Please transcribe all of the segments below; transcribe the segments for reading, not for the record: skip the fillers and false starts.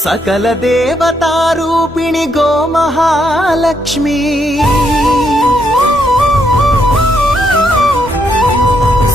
సకల దేవతారూపిణి గోమహాలక్ష్మి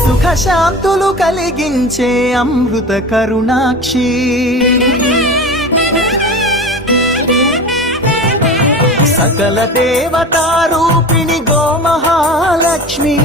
సుఖ శాంతులు కలిగించే అమృత కరుణాక్షి సకల దేవతారూపిణి గోమహాలక్ష్మి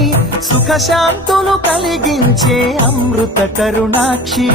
సుఖ శాంతులు కలిగించే అమృత కరుణాక్షి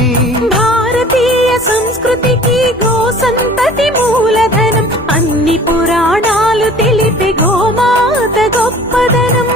భారతీయ సంస్కృతికి గో సంతతి మూలధనం అన్ని పురాణాలు తెలిపే గోమాత గొప్పదనం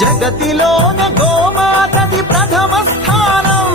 జగతిలోన గోమాతది ప్రథమ స్థానం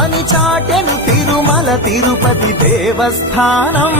అని చాటెను తిరుమల తిరుపతి దేవస్థానం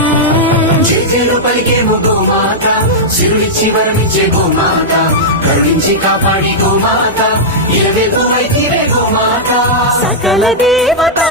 జేజేలు పలికేము గోమాత సిరులిచ్చి వరమిచ్చే గోమాత కరుణించి కాపాడి గోమాత ఇలవెల్లు వైతిరే గోమాత సకల దేవతా